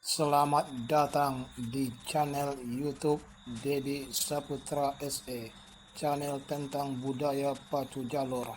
Selamat datang di channel YouTube Dedi Saputra SE, channel tentang budaya pacu jalur.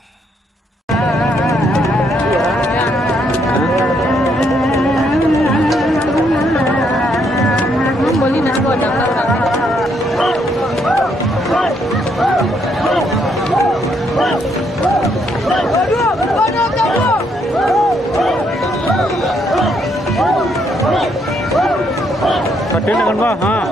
Pati dengan bah, ha.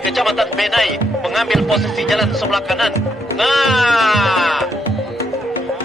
Kecamatan Benai mengambil posisi jalan sebelah kanan. Nah,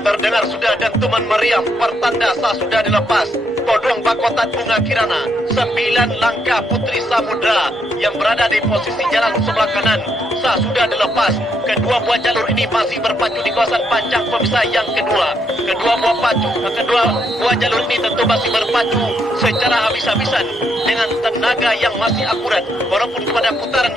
terdengar sudah dentuman meriam, pertanda sah sudah dilepas. Todong Bakotan Bunga Kirana, 9 langkah Putri Samudra yang berada di posisi jalan sebelah kanan sah sudah dilepas. Kedua buah jalur ini masih berpacu di kawasan panjang pemisah yang kedua. Kedua buah jalur ini tentu masih berpacu secara habis-habisan dengan tenaga yang masih akurat walaupun pada putaran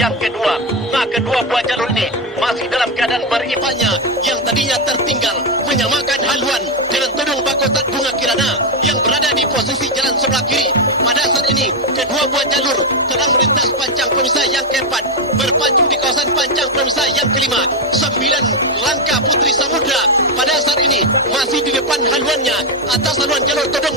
yang kedua. Nah, kedua buah jalur ini masih dalam keadaan berimbangnya yang tadinya tertinggal, menyamakan haluan dengan Todong Bakotan Bunga Kirana yang berada di posisi jalan sebelah kiri. Pada saat ini kedua buah jalur telah melintas panjang pemisah yang keempat, berpacu di kawasan panjang pemisah yang kelima. 9 langkah Putri Samudra pada saat ini masih di depan haluannya atas haluan jalur Todong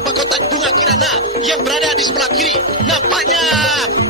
Bakotan Bunga Kirana yang berada di sebelah kiri. Nampaknya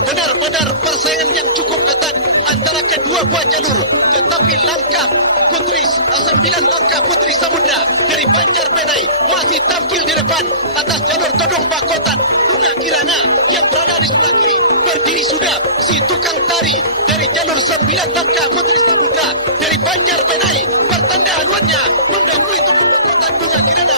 benar-benar persaingan yang cukup ketat antara kedua buah jalur, tetapi langkah 9 langkah Putri Samudra dari Banjarbenai masih tampil di depan atas jalur Todong Bakotan Bunga Kirana yang berada di sebelah kiri. Berdiri sudah si tukang tari dari jalur 9 langkah Putri Samudra dari Banjarbenai, pertanda haluannya mendahului Todong Bakotan Bunga Kirana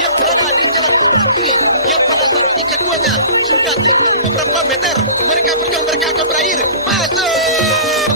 yang berada di jalan sebelah kiri, yang pada saat ini keduanya sudah tinggal beberapa meter. Mereka berjuang, mereka akan berakhir. Masuk!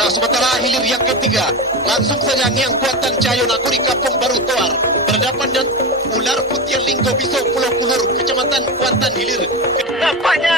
Nah, sementara hilir yang ketiga langsung saja Ngiang Kuantan Cahyo Naguri Kampung Baru Toar berhadapan dengan Ular Putih Linggo Biso Pulau Pulur Kecamatan Kuantan Hilir. Nampaknya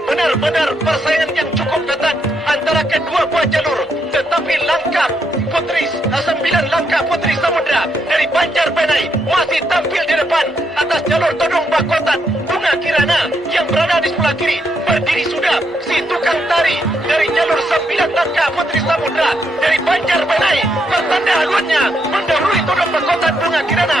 benar-benar persaingan yang cukup ketat antara kedua buah jalur, tetapi langkah 9 langkah Putri Samudra dari Banjarbenai masih tampil di depan atas jalur Todong Bakotan Bunga Kirana yang berada di sebelah kiri. Berdiri sudah si tukang tari dari jalur 9 langkah Putri Samudra dari Banjarbenai, pertanda haluannya mendahului Todong Bakotan Bunga Kirana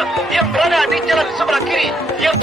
yang berada di jalan sebelah kiri. Yang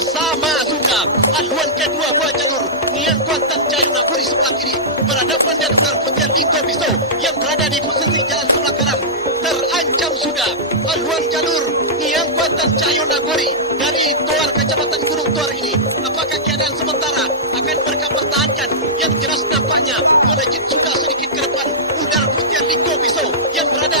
sama sudah haluan kedua buah jalur Ngiang Kuantan Cahyo Naguri sebelah kiri berhadapan dengan Ular Putih Linggo Biso yang berada di posisi jalan sebelah kanan. Terancam sudah haluan jalur Ngiang Kuantan Cahyo Naguri dari Toar Kecamatan Gunung Toar ini. Apakah keadaan sementara akan mereka pertahankan? Yang jelas nampaknya melejit sudah sedikit ke depan Ular Putih Linggo Biso yang berada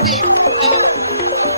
di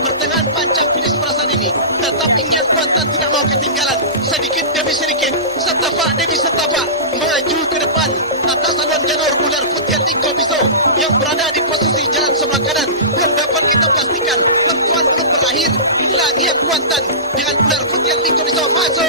pertengahan panjang finish perasaan ini. Tetapi Ngiang Kuantan tidak mau ketinggalan, sedikit demi sedikit, setapak demi setapak maju ke depan atas haluan jalur Ular Putih Linggo Biso yang berada di posisi jalan sebelah kanan. Belum dapat kita pastikan, perjuangan belum berakhir. Inilah Ngiang Kuantan dengan Ular Putih Linggo Biso. Masuk!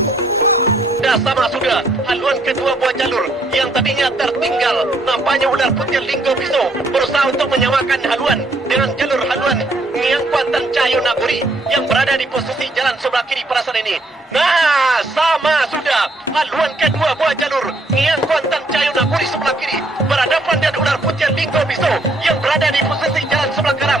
Sama sudah haluan kedua buah jalur yang tadinya tertinggal. Nampaknya Ular Putih Linggo Biso berusaha untuk menyamakan haluan dengan jalur haluan Ngiang Kuantan Cahyo Naguri yang berada di posisi jalan sebelah kiri perasaan ini. Nah, sama sudah haluan kedua buah jalur Ngiang Kuantan Cahyo Naguri sebelah kiri berhadapan dengan Ular Putih Linggo Biso yang berada di posisi jalan sebelah kanan.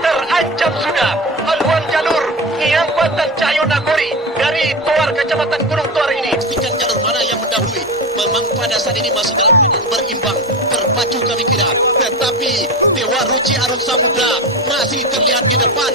Terancam sudah haluan jalur Ngiang Kuantan Cahyo Naguri dari Toar Kecamatan Gunung Toar ini. Pastikan jalur mana yang mendahului. Memang pada saat ini masih dalam keadaan berimbang, berpacu kami kira. Tetapi Dewa Ruci Arum Samudra masih terlihat di depan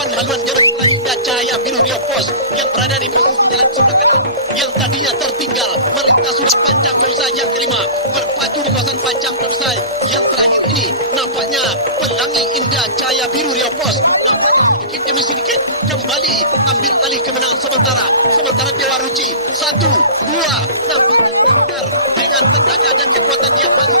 haluan jalur Indah Cahaya Biru Rio Pos yang berada di posisi jalan sebelah kanan yang tadinya tertinggal melintas sudah panjang pemisah yang kelima, berpacu di kawasan panjang pemisah yang terakhir ini. Nampaknya Pelangi Indah Cahaya Biru Rio Pos nampaknya sedikit demi sedikit kembali ambil alih kemenangan sementara Dewa Ruci 1, 2 nampaknya benar dengan tenaga dan kekuatan yang masih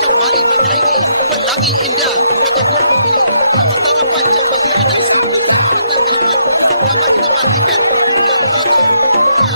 kembali menyaingi Pelangi Indah Kotoko ini. Sementara panjang masih ada 5 meter ke depan. Dapat kita pastikan tinggal 1, 2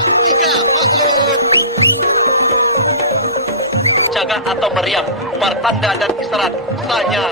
tengah atau meriam, pertanda dan isyarat sahnya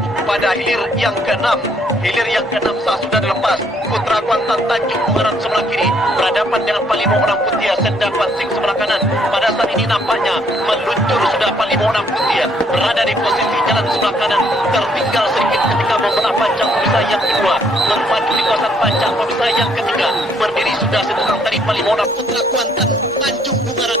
pada hilir yang keenam. Hilir yang keenam sah sudah dilepas. Putra Kuantan Tanjung Bungaran sebelah kiri berhadapan dengan Panglima Orang Putih Senda Kuansing sebelah kanan. Pada saat ini nampaknya meluncur sudah Panglima Orang Putih berada di posisi jalan sebelah kanan. Tertinggal sedikit ketika membelah pancang pemisah yang kedua. Memadu di kawasan pancang pemisah yang ketiga. Berdiri sudah sedang tadi Panglima Orang Putra Kuantan Tanjung Bungaran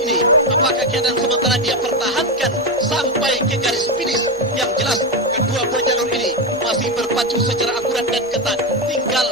ini. Apakah keadaan sementara dia pertahankan sampai ke garis finish? Yang jelas kedua buah jalur ini masih berpacu secara akurat dan ketat. Tinggal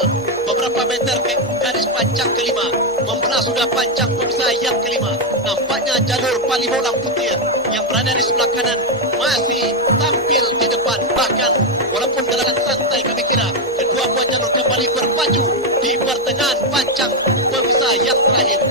beberapa meter ke garis pancang kelima. Membelah sudah pancang pemisah yang kelima. Nampaknya jalur Panglima Orang Putih yang berada di sebelah kanan masih tampil di depan. Bahkan walaupun gerakan santai kami kira kedua buah jalur kembali berpacu di pertengahan pancang pemisah yang terakhir.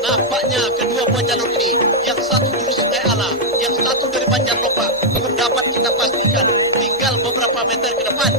Nampaknya kedua buah jalur ini, yang satu dari Sungai Ala, yang satu dari Banjar Lopa, belum dapat kita pastikan. Tinggal beberapa meter ke depan.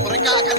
Mereka akan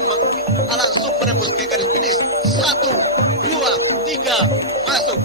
langsung menembus ke garis finish. 1, 2, 3, masuk.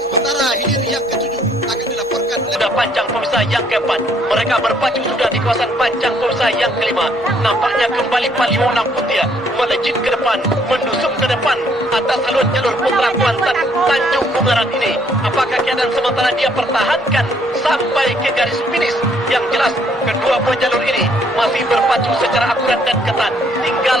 Sementara hilir yang ketujuh akan dilaporkan oleh pancang pemisah yang keempat. Mereka berpacu sudah di kawasan pancang pemisah yang kelima. Nampaknya kembali Panglima Orang Putih melejit ke depan, menusuk ke depan atas alur jalur Putra Kuantan Tanjung Bungaran ini. Apakah keadaan sementara dia pertahankan sampai ke garis finish? Yang jelas kedua buah jalur ini masih berpacu secara akurat dan ketat. Tinggal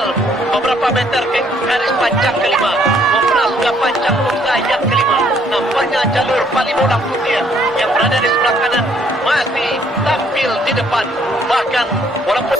beberapa meter ke garis pancang kelima. Membelah sudah pancang pemisah yang kelima. Nampaknya jalur Panglima Orang Putih yang berada di sebelah kanan masih tampil di depan. Bahkan walaupun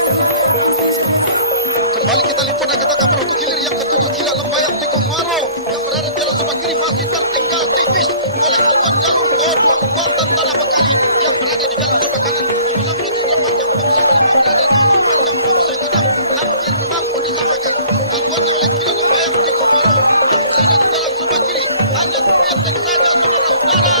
kembali kita lipat dan kita cover untuk hilir yang ketujuh. Gila Lembayang Tikung Maro yang berada di jalan sebelah kiri masih tertinggal tipis oleh haluan jalur Koduang Kuantan Tanah Bekali yang berada di jalan sebelah kanan. Membelah menuju ke panjang pemisah kelima berada di kawasan panjang pemisah keenam. Hampir mampu disamakan. Haluannya oleh Gila Lembayang Tikung Maro yang berada di jalan sebelah kiri. Hanya terlihat saja saudara-saudara.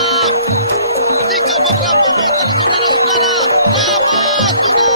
Tinggal beberapa meter saudara-saudara. Sama sudah.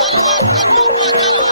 Haluan kedua buah jalur.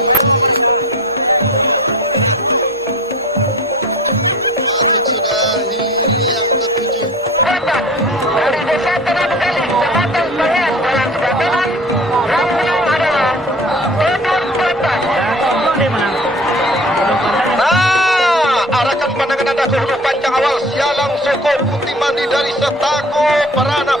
Arahkan pandangan anda ke hulu pancang awal. Sialang Soko Putih Mandi dari Setako Peranap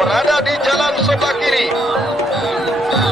berada di jalan sebelah kiri,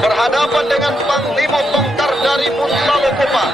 berhadapan dengan Panglima Tongkar dari Munsalokopa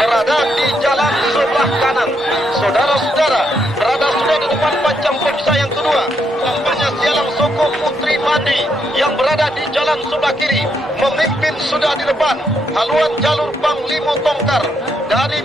berada di jalan sebelah kanan. Saudara-saudara, berada sudah di depan pancang pemisah yang kedua. Nampaknya Sialang Soko Putri Mandi yang berada di jalan sebelah kiri memimpin sudah di depan. Haluan jalur Panglima Tongkar dari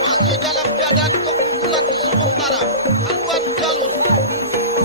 masih dalam keadaan keunggulan sementara. Haluan jalur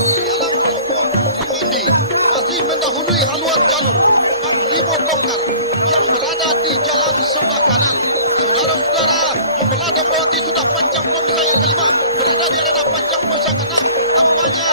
Sialang Soko Putri Mandi masih mendahului haluan jalur Panglima Tongkar yang berada di jalan sebelah kanan. Saudara-saudara, membelah dan melewati sudah pancang pemisah yang kelima, berada di arena pancang pemisah keenam. Tampaknya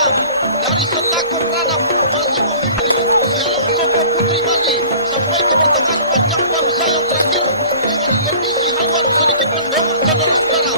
dari Setako Peranap masih memimpin Sialang Soko Putri Mandi sampai ke pertengahan pancang pemisah yang terakhir dengan kondisi haluan sedikit mendongak. Saudara-saudara,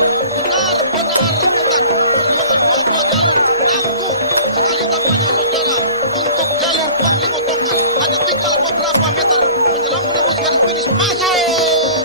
benar-benar ketat perjuangan dua-dua jalur. Tangguh sekali tampaknya saudara untuk jalur Panglima Tongkar. Hanya tinggal beberapa meter menjelang menembus garis finish. Masuk!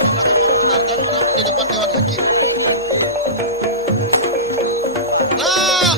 Silakan benar dan merapat di depan Dewan Hakim.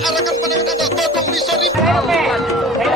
Arahkan pandangan anda. Todong bisa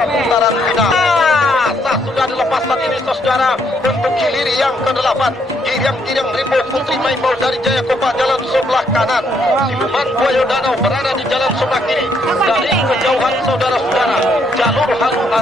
putaran final. Sah sudah dilepas saat ini saudara untuk hilir yang ke-8. Giriang-giriang Rimbo Putri Maimbau dari Jayakopa jalan sebelah kanan. Siluman Buaya Danau berada di jalan sebelah kiri. Dari kejauhan saudara-saudara, jalur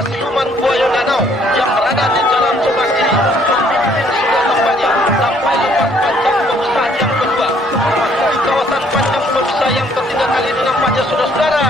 Siluman Buaya Danau yang berada di jalan sebelah kiri sudah tampaknya sampai lepas pancang pemisah yang kedua. Memasuki kawasan pancang pemisah yang ketiga kali ini nampaknya saudara-saudara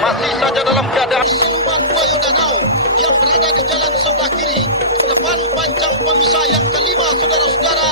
masih saja dalam keadaan Siluman Buaya Danau yang berada di jalan sebelah kiri. Depan pancang pemisah yang kelima saudara-saudara.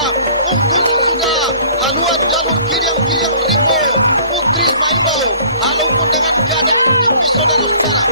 Unggul sudah haluan jalur Giriang-giriang Rimbo Putri Maimbau. Walaupun dengan keadaan tipis saudara-saudara.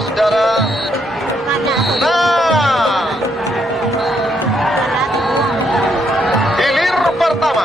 saudara. Nah, hilir pertama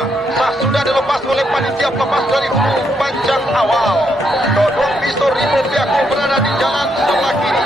sudah dilepas oleh panitia pelepas dari hulu panjang awal. Todong Bisor Ribo Piako berada di jalan sebelah kiri.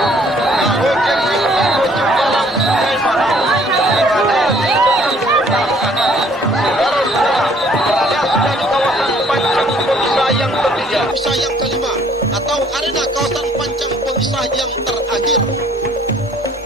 Kalau Jengki Ribo Jembalang Sungai Mahal berada di sebelah kanan. Saudara-saudara, berada sudah di kawasan panjang pemisah yang ketiga, pemisah yang kelima, atau arena kawasan panjang pemisah yang terakhir.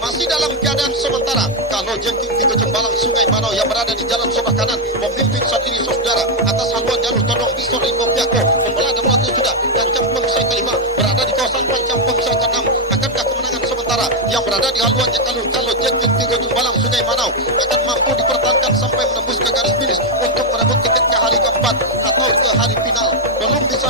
Masih dalam keadaan sementara, kalau Jengking Tiga Jembalang Sungai Manau yang berada di jalan sebelah kanan memimpin saat ini saudara atas haluan jalur Todong Bisor Rimbo Piako membelah dan melatih sudah dan jam pemisah kelima berada di kawasan panjang pemisah keenam. Akankah kemenangan sementara yang berada di haluannya kalau Jengking Tiga Jembalang Sungai Manau akan mampu dipertahankan sampai menembus ke garis finish untuk merebut tiket ke hari keempat atau ke hari final? Belum bisa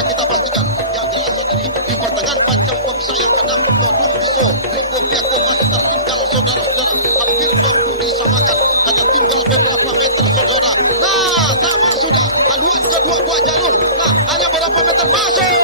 kita pastikan. Yang jelas saat ini di pertengahan panjang pemisah yang keenam Todong Bisor Rimbo Piako masih tertinggal saudara-saudara, hampir mampu disamakan, hanya tinggal beberapa meter saudara. Nah, sama sudah haluan kedua buah jalur. Nah, hanya berapa meter masuk.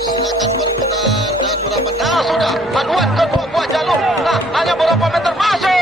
Silakan berputar dan berapa. Nah, sudah haluan kedua buah jalur. Nah, hanya berapa meter masuk.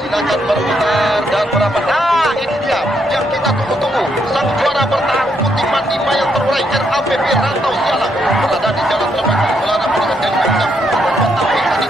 Silakan berputar dan berapa. Nah, ini dia yang kita tunggu-tunggu. Sang juara bertahan putih mandi mayang terurai RAPP Rantau Sialang berada di jalan lemak berada dengan dari kencang tetapi tadi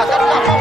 akankah mampu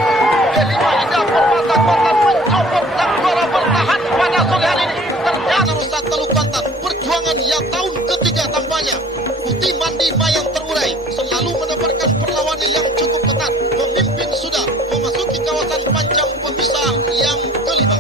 kelima indah permata-mata mencopot sang juara bertahan pada sore hari ini. Ternyata Rusak Teluk Banten perjuangan yang tahun ketiga tampaknya putih mandi mayang terurai selalu mendapatkan perlawanan yang cukup ketat, memimpin sudah memasuki kawasan panjang pemisah yang kelima.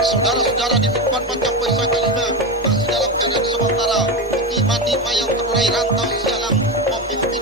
Saudara-saudara di depan panjang pemisah kelima masih dalam keadaan sementara putih mandi mayang terurai Rantau Sialang memimpin